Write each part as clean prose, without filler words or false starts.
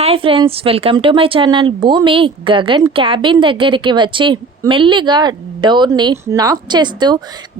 Hi friends, welcome to my channel. భూమి Gagan cabin దగ్గరికి వచ్చి మెల్లిగా డోర్ని నాక్ చేస్తూ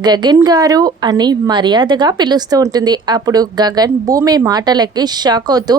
గగన్ గారు అని మర్యాదగా పిలుస్తూ ఉంటుంది. అప్పుడు గగన్ భూమి మాటలకి షాక్ అవుతూ,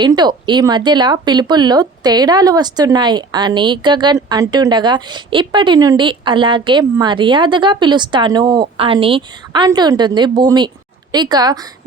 ఏంటో ఈ మధ్యలో పిలుపుల్లో తేడాలు వస్తున్నాయి అని గగన్ అంటుండగా, ఇప్పటి నుండి అలాగే మర్యాదగా పిలుస్తాను అని అంటూ ఉంటుంది భూమి. ఇక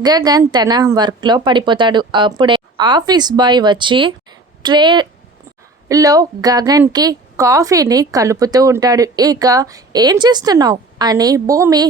గగన్ తన వర్క్లో పడిపోతాడు. అప్పుడే ఆఫీస్ బాయ్ వచ్చి ట్రేలో గగన్కి కాఫీని కలుపుతూ ఉంటాడు. ఇక ఏం చేస్తున్నావు అని భూమి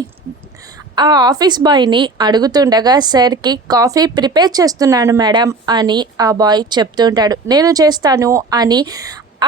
ఆ ఆఫీస్ బాయ్ని అడుగుతుండగా, సార్కి కాఫీ ప్రిపేర్ చేస్తున్నాను మేడం అని ఆ బాయ్ చెప్తుంటాడు. నేను చేస్తాను అని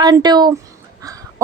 అంటూ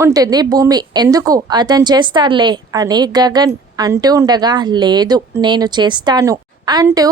ఉంటుంది భూమి. ఎందుకు, అతను చేస్తారులే అని గగన్ అంటూ ఉండగా, లేదు నేను చేస్తాను అంటూ,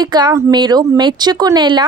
ఇక మీరు మెచ్చుకునేలా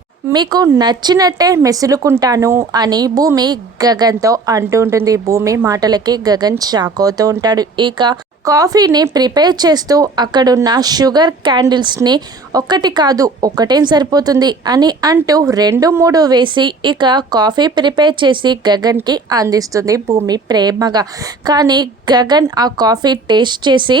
మీకు నచ్చినట్టే మెసులుకుంటాను అని భూమి గగన్తో అంటూ ఉంటుంది. భూమి మాటలకి గగన్ షాక్ అవుతూ ఉంటాడు. ఇక కాఫీని ప్రిపేర్ చేస్తూ అక్కడున్న షుగర్ క్యాండిల్స్ని ఒకటి కాదు ఒకటేం సరిపోతుంది అని అంటూ 2-3 వేసి ఇక కాఫీ ప్రిపేర్ చేసి గగన్కి అందిస్తుంది భూమి ప్రేమగా. కానీ గగన్ ఆ కాఫీ టేస్ట్ చేసి,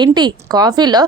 ఏంటి కాఫీలో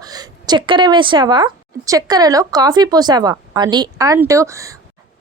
చక్కెర వేసావా, చక్కెరలో కాఫీ పోసావా అని అంటూ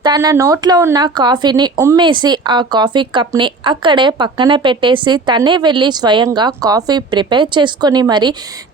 తన నోట్లో ఉన్న కాఫీని ఉమ్మేసి ఆ కాఫీ కప్ని అక్కడే పక్కన పెట్టేసి తనే వెళ్ళి స్వయంగా కాఫీ ప్రిపేర్ చేసుకొని మరి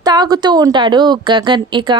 తాగుతూ ఉంటాడు గగన్. ఇక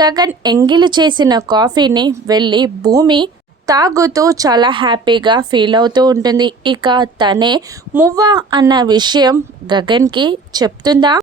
గగన్ ఎంగిలి చేసిన కాఫీని వెళ్ళి భూమి తాగుతూ చాలా హ్యాపీగా ఫీల్ అవుతూ ఉంటుంది. ఇక తనే మువ్వా అన్న విషయం గగన్కి చెప్తుందా?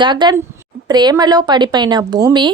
గగన్ ప్రేమలో పడిపోయిన భూమి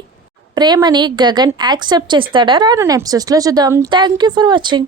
ప్రేమని గగన్ యాక్సెప్ట్ చేస్తాడా? రానున్న ఎపిసోడ్స్లో చూద్దాం. Thank you for watching.